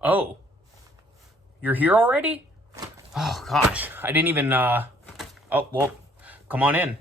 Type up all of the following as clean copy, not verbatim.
Oh, you're here already? Oh gosh, I didn't even, oh, well, come on in.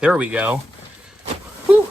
There we go. Whew.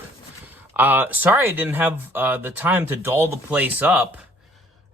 Sorry I didn't have, the time to doll the place up.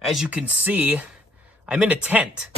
As you can see, I'm in a tent.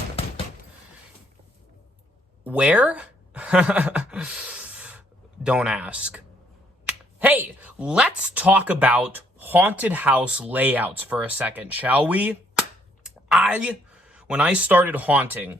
Where? Don't ask. Hey, let's talk about haunted house layouts for a second, shall we? When I started haunting,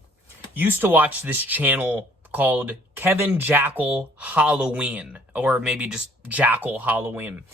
used to watch this channel called Kevin Jackal Halloween, or maybe just Jackal Halloween.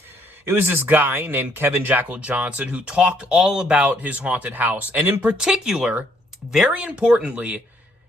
It was this guy named Kevin Jackal Johnson who talked all about his haunted house, and in particular, very importantly,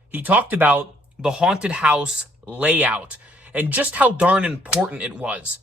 he talked about the haunted house layout and just how darn important it was.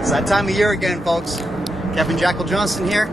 It's that time of year again, folks. Kevin Jackal Johnson here.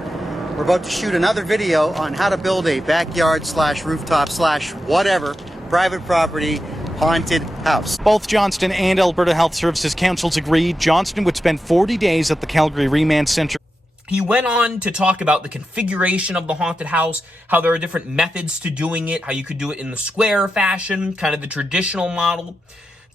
We're about to shoot another video on how to build a backyard slash rooftop slash whatever private property haunted house. Both Johnston and Alberta Health Services councils agreed Johnston would spend 40 days at the Calgary Remand Centre. He went on to talk about the configuration of the haunted house, how there are different methods to doing it, how you could do it in the square fashion, kind of the traditional model,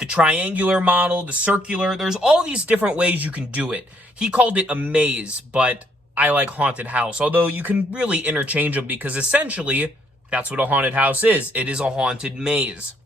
the triangular model, the circular. There's all these different ways you can do it. He called it a maze, but I like haunted house, although you can really interchange them because essentially that's what a haunted house is. It is a haunted maze.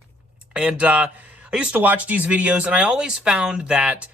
And I used to watch these videos, and I always found that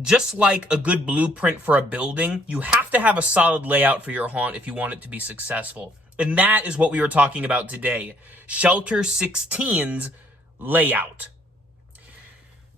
just like a good blueprint for a building, you have to have a solid layout for your haunt if you want it to be successful. And that is what we were talking about today. Shelter 16's layout.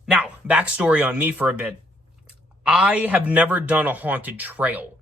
Now, backstory on me for a bit. I have never done a haunted trail.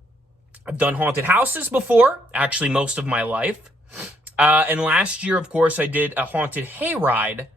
I've done haunted houses before, actually most of my life. And last year, of course, I did a haunted hayride.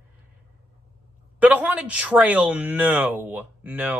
But a haunted trail, no,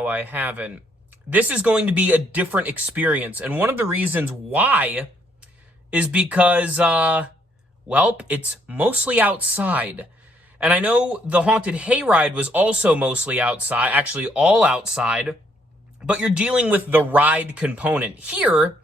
I haven't. This is going to be a different experience. And one of the reasons why is because, well, it's mostly outside. And I know the haunted hayride was also mostly outside, actually all outside, but you're dealing with the ride component. Here,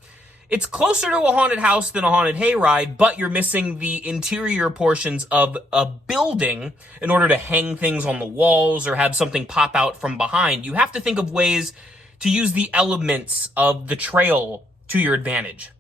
it's closer to a haunted house than a haunted hayride, but you're missing the interior portions of a building in order to hang things on the walls or have something pop out from behind. You have to think of ways to use the elements of the trail to your advantage.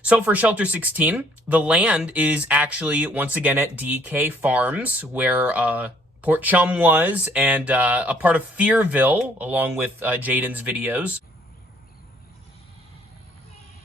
So for Shelter 16, the land is actually, once again, at DK Farms, where Port Chum was, and a part of Fearville, along with Jaden's videos.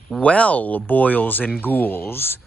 Well, boils and ghouls,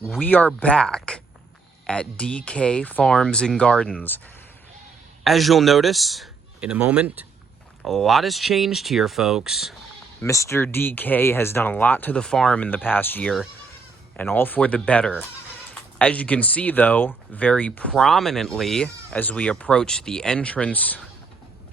we are back at DK Farms and Gardens. As you'll notice in a moment, a lot has changed here, folks. Mr. DK has done a lot to the farm in the past year, and all for the better. As you can see, though, very prominently, as we approach the entrance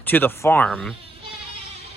to the farm,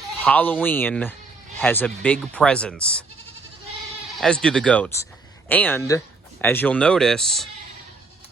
Halloween has a big presence, as do the goats. And, as you'll notice,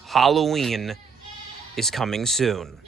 Halloween is coming soon.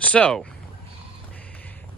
So,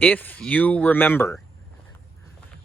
if you remember,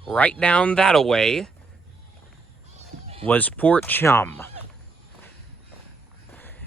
right down that-a-way was Port Chum.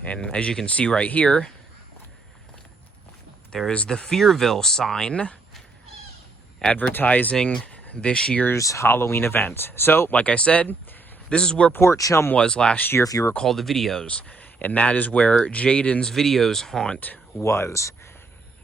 And as you can see right here, there is the Fearville sign advertising this year's Halloween event. So, like I said, this is where Port Chum was last year, if you recall the videos. And that is where Jaden's Videos haunt was.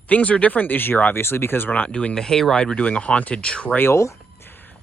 Things are different this year, obviously, because we're not doing the hayride, we're doing a haunted trail.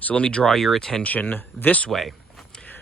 So let me draw your attention this way.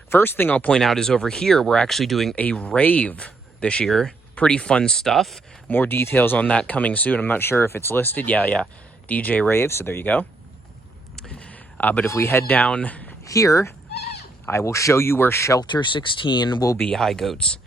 First thing I'll point out is over here, we're actually doing a rave this year. Pretty fun stuff. More details on that coming soon. I'm not sure if it's listed. Yeah. DJ Rave, so there you go. But if we head down here, I will show you where Shelter 16 will be. Hi, goats.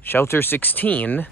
Shelter 16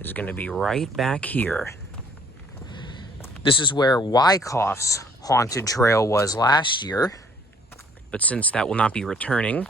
is going to be right back here. This is where Wyckoff's haunted trail was last year, but since that will not be returning,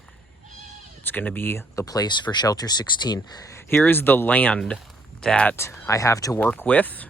it's going to be the place for Shelter 16. Here is the land that I have to work with,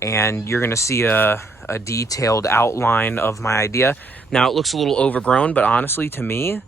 and you're going to see a detailed outline of my idea. Now, it looks a little overgrown, but honestly, to me,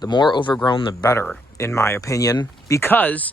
the more overgrown, the better, in my opinion, because,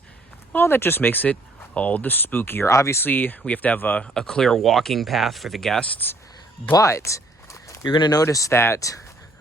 well, that just makes it all the spookier. Obviously, we have to have a clear walking path for the guests, but you're going to notice that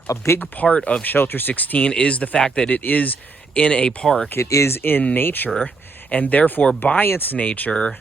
a big part of Shelter 16 is the fact that it is in a park. It is in nature, and therefore, by its nature,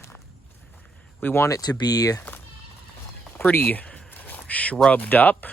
we want it to be pretty shrubbed up.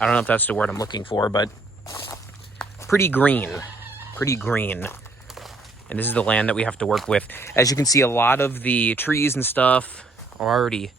I don't know if that's the word I'm looking for, but pretty green. Pretty green. And this is the land that we have to work with. As you can see, a lot of the trees and stuff are already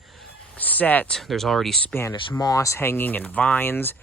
set. There's already Spanish moss hanging and vines.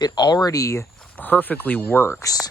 It already perfectly works,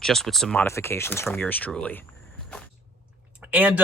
just with some modifications from yours truly. And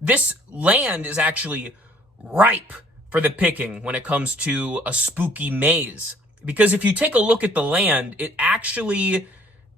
this land is actually ripe for the picking when it comes to a spooky maze. Because if you take a look at the land, it actually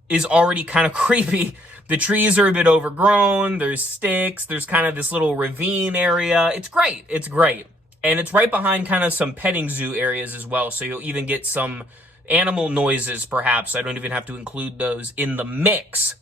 is already kind of creepy. The trees are a bit overgrown, there's sticks, there's kind of this little ravine area. It's great, it's great. And it's right behind kind of some petting zoo areas as well, so you'll even get some animal noises, perhaps. I don't even have to include those in the mix.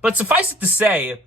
But suffice it to say,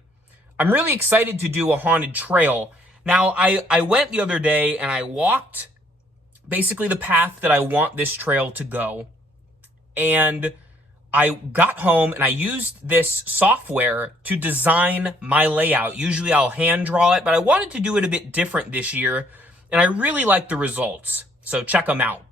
I'm really excited to do a haunted trail. Now, I went the other day and I walked basically the path that I want this trail to go. And I got home and I used this software to design my layout. Usually I'll hand draw it, but I wanted to do it a bit different this year. And I really like the results. So check them out.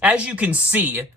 As you can see,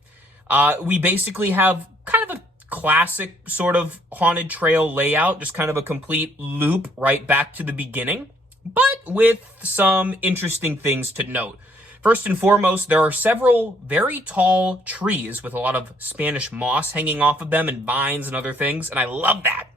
we basically have kind of a classic sort of haunted trail layout, just kind of a complete loop right back to the beginning, but with some interesting things to note. First and foremost, there are several very tall trees with a lot of Spanish moss hanging off of them and vines and other things, and I love that.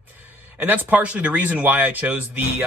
And that's partially the reason why I chose the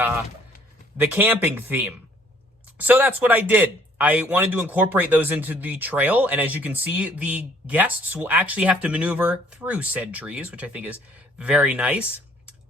camping theme. So that's what I did. I wanted to incorporate those into the trail, and as you can see, the guests will actually have to maneuver through said trees, which I think is very nice.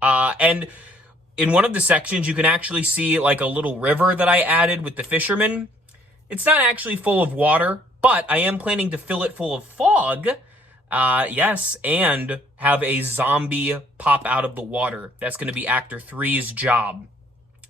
And in one of the sections, you can actually see like a little river that I added with the fishermen. It's not actually full of water, but I am planning to fill it full of fog, yes, and have a zombie pop out of the water. That's going to be Actor 3's job.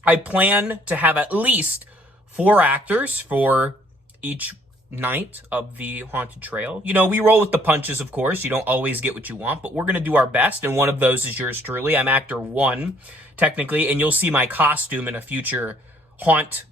I plan to have at least 4 actors for each night of the haunted trail. You know, we roll with the punches, of course. You don't always get what you want, but we're going to do our best, and one of those is yours truly. I'm Actor 1, technically, and you'll see my costume in a future haunt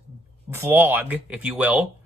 vlog, if you will.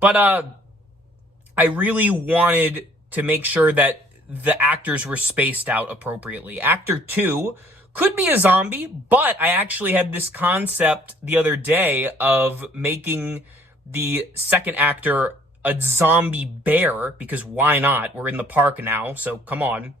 But I really wanted to make sure that the actors were spaced out appropriately. Actor 2 could be a zombie, but I actually had this concept the other day of making the second actor a zombie bear, because why not? We're in the park now, so come on.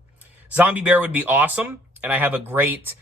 Zombie bear would be awesome, and I have a great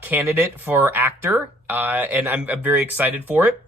candidate for actor, and I'm very excited for it.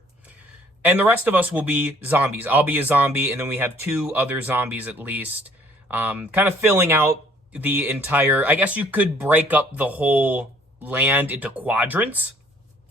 And the rest of us will be zombies. I'll be a zombie, and then we have 2 other zombies at least, kind of filling out the entire... I guess you could break up the whole land into quadrants.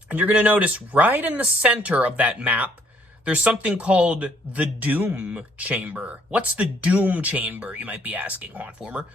And you're going to notice right in the center of that map, there's something called the Doom Chamber. What's the Doom Chamber, you might be asking, hauntformer?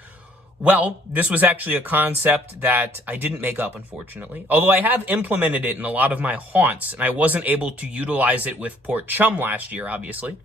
Well, this was actually a concept that I didn't make up, unfortunately. Although I have implemented it in a lot of my haunts, and I wasn't able to utilize it with Port Chum last year, obviously.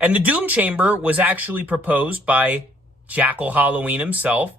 And the Doom Chamber was actually proposed by Jackal Halloween himself.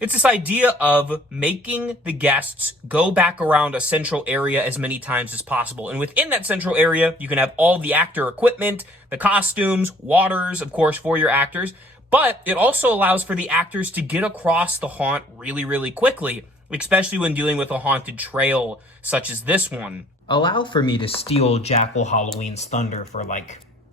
It's this idea of making the guests go back around a central area as many times as possible. And within that central area, you can have all the actor equipment, the costumes, waters, of course, for your actors. But it also allows for the actors to get across the haunt really, really quickly, especially when dealing with a haunted trail such as this one. Allow for me to steal Jackal Halloween's thunder for like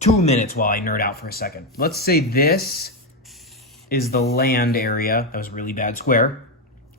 2 minutes while I nerd out for a second. Let's say this is the land area. That was a really bad square.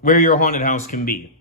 Where your haunted house can be,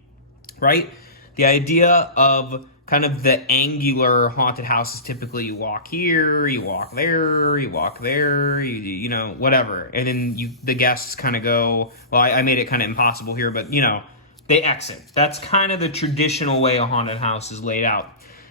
right? The idea of kind of the angular haunted house is typically you walk here, you walk there, you walk there, you know, whatever. And then the guests kind of go, well, I made it kind of impossible here, but, you know, they exit. That's kind of the traditional way a haunted house is laid out.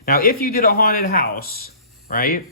Now, if you did a haunted house, right,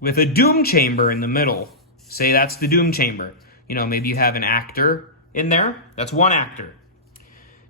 with a doom chamber in the middle, say that's the doom chamber. You know, maybe you have an actor in there. That's one actor.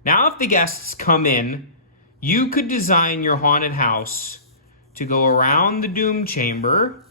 Now, if the guests come in, you could design your haunted house to go around the doom chamber.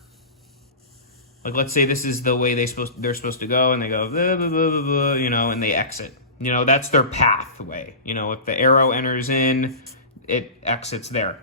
Like, let's say this is the way they're supposed to go, and they go, blah, blah, blah, blah, blah, you know, and they exit. You know, that's their pathway. You know, if the arrow enters in, it exits there.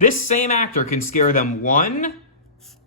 This same actor can scare them 1,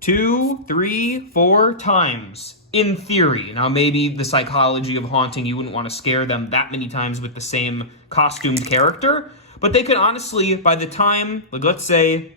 2, 3, 4 times. In theory. Now, maybe the psychology of haunting, you wouldn't want to scare them that many times with the same costumed character, but they could honestly, by the time, like let's say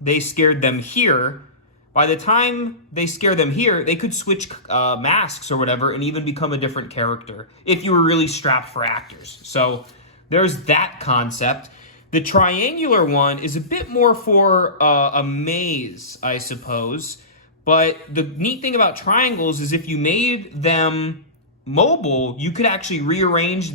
they scared them here, by the time they scare them here, they could switch masks or whatever and even become a different character if you were really strapped for actors. So there's that concept. The triangular one is a bit more for a maze, I suppose. But the neat thing about triangles is if you made them mobile, you could actually rearrange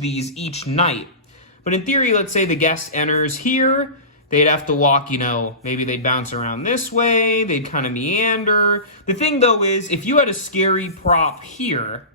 these each night. But in theory, let's say the guest enters here, they'd have to walk, you know, maybe they'd bounce around this way, they'd kind of meander. The thing, though, is if you had a scary prop here,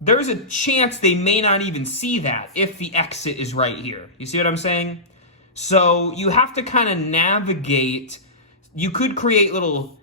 there's a chance they may not even see that if the exit is right here. You see what I'm saying? So you have to kind of navigate. You could create little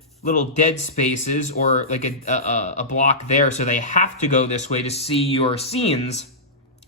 dead spaces or like a block there, so they have to go this way to see your scenes.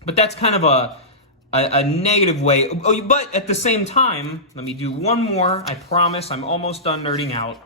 But that's kind of a negative way. Oh, but at the same time, let me do one more. I promise I'm almost done nerding out.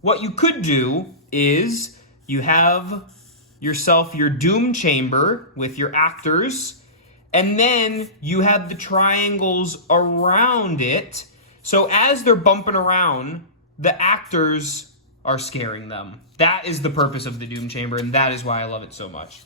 What you could do is you have yourself your doom chamber with your actors, and then you have the triangles around it. So as they're bumping around, the actors are scaring them. That is the purpose of the Doom Chamber, and that is why I love it so much.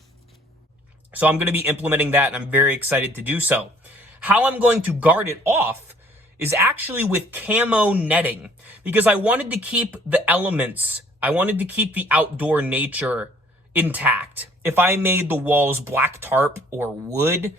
So I'm going to be implementing that, and I'm very excited to do so. How I'm going to guard it off is actually with camo netting, because I wanted to keep the elements, I wanted to keep the outdoor nature intact. If I made the walls black tarp or wood,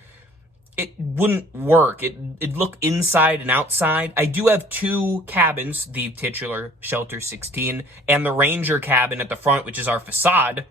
it wouldn't work. It'd look inside and outside. I do have 2 cabins, the titular Shelter 16 and the Ranger cabin at the front, which is our facade.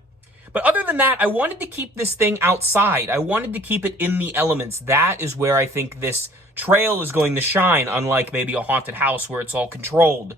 But other than that, I wanted to keep this thing outside. I wanted to keep it in the elements. That is where I think this trail is going to shine, unlike maybe a haunted house where it's all controlled.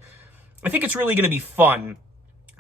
I think it's really going to be fun.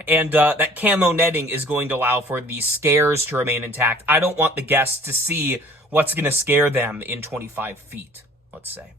And that camo netting is going to allow for the scares to remain intact. I don't want the guests to see what's going to scare them in 25 feet, let's say.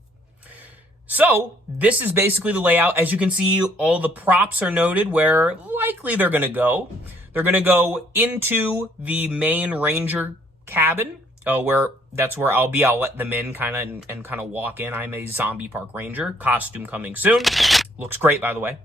So this is basically the layout. As you can see, all the props are noted where likely they're going to go. They're going to go into the main Ranger cabin, that's where I'll be. I'll let them in and kind of walk in. I'm a zombie park ranger. Costume coming soon. Looks great, by the way.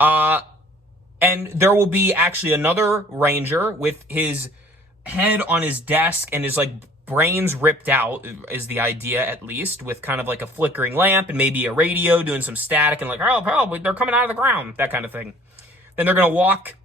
And there will be actually another ranger with his head on his desk and his brains ripped out, is the idea, at least, with kind of like a flickering lamp and maybe a radio doing some static and oh, probably they're coming out of the ground, that kind of thing. Then they're going to walk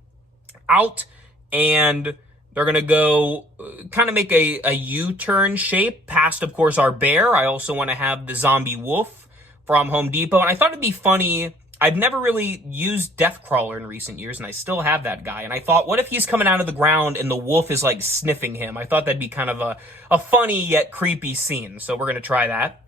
out and they're going to go kind of make a U-turn shape past, of course, our bear. I also want to have the zombie wolf from Home Depot. And I thought it'd be funny. I've never really used Deathcrawler in recent years, and I still have that guy. And I thought, what if he's coming out of the ground and the wolf is sniffing him? I thought that'd be kind of a funny yet creepy scene. So we're going to try that.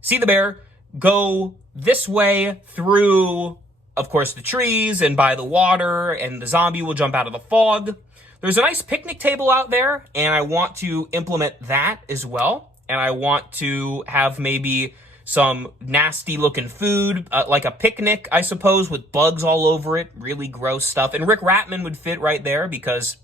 See the bear go this way through, of course, the trees and by the water, and the zombie will jump out of the fog. There's a nice picnic table out there, and I want to implement that as well. And I want to have maybe some nasty looking food, like a picnic, I suppose, with bugs all over it, really gross stuff. And Rick Ratman would fit right there because,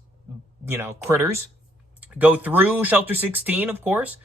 critters. Go through Shelter 16, of course.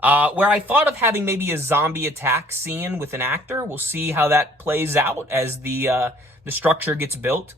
where I thought of having maybe a zombie attack scene with an actor. We'll see how that plays out as the structure gets built.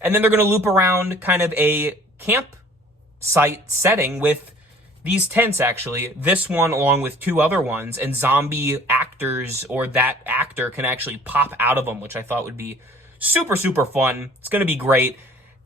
And then they're going to loop around kind of a campsite setting with these tents, actually. This one along with two other ones, and zombie actors, or that actor can actually pop out of them, which I thought would be super, super fun. It's going to be great.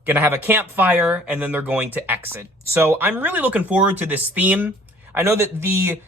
Going to have a campfire, and then they're going to exit. So I'm really looking forward to this theme. I know that the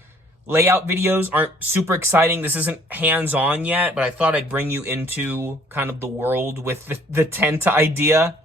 layout videos aren't super exciting. This isn't hands-on yet, but I thought I'd bring you into kind of the world with the tent idea.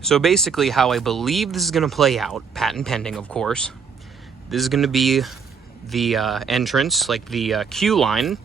So basically how I believe this is going to play out, patent pending, of course, this is going to be the entrance, like the queue line,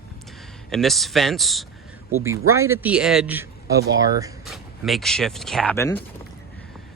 and this fence will be right at the edge of our makeshift cabin.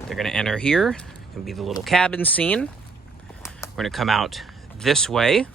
They're going to enter here. It's going to be the little cabin scene. We're going to come out this way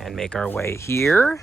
and make our way here.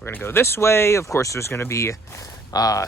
We're going to go this way. Of course, there's going to be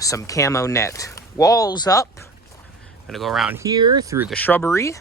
some camo net walls up. I'm going to go around here through the shrubbery,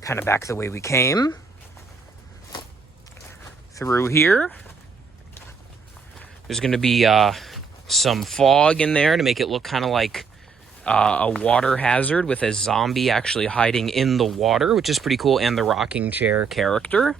kind of back the way we came. Through here. There's going to be some fog in there to make it look kind of like a water hazard with a zombie actually hiding in the water, which is pretty cool, and the rocking chair character.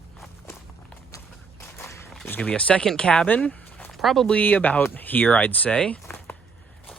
There's going to be a second cabin, probably about here, I'd say.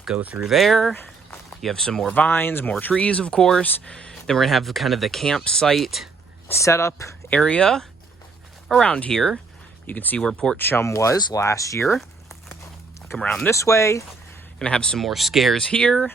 Go through there. You have some more vines, more trees, of course. Then we're going to have kind of the campsite setup area around here. You can see where Port Chum was last year. Come around this way. Gonna have some more scares here.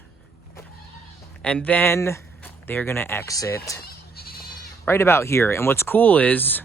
And then they're gonna exit right about here. And what's cool is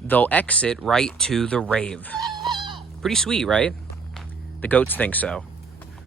they'll exit right to the rave. Pretty sweet, right? The goats think so.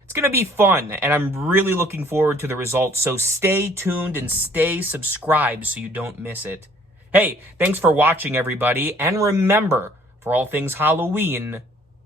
It's gonna be fun, and I'm really looking forward to the results. So stay tuned and stay subscribed so you don't miss it. Hey, thanks for watching, everybody. And remember, for all things Halloween,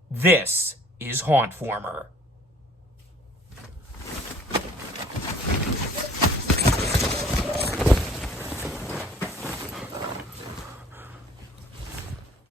this is Hauntformer.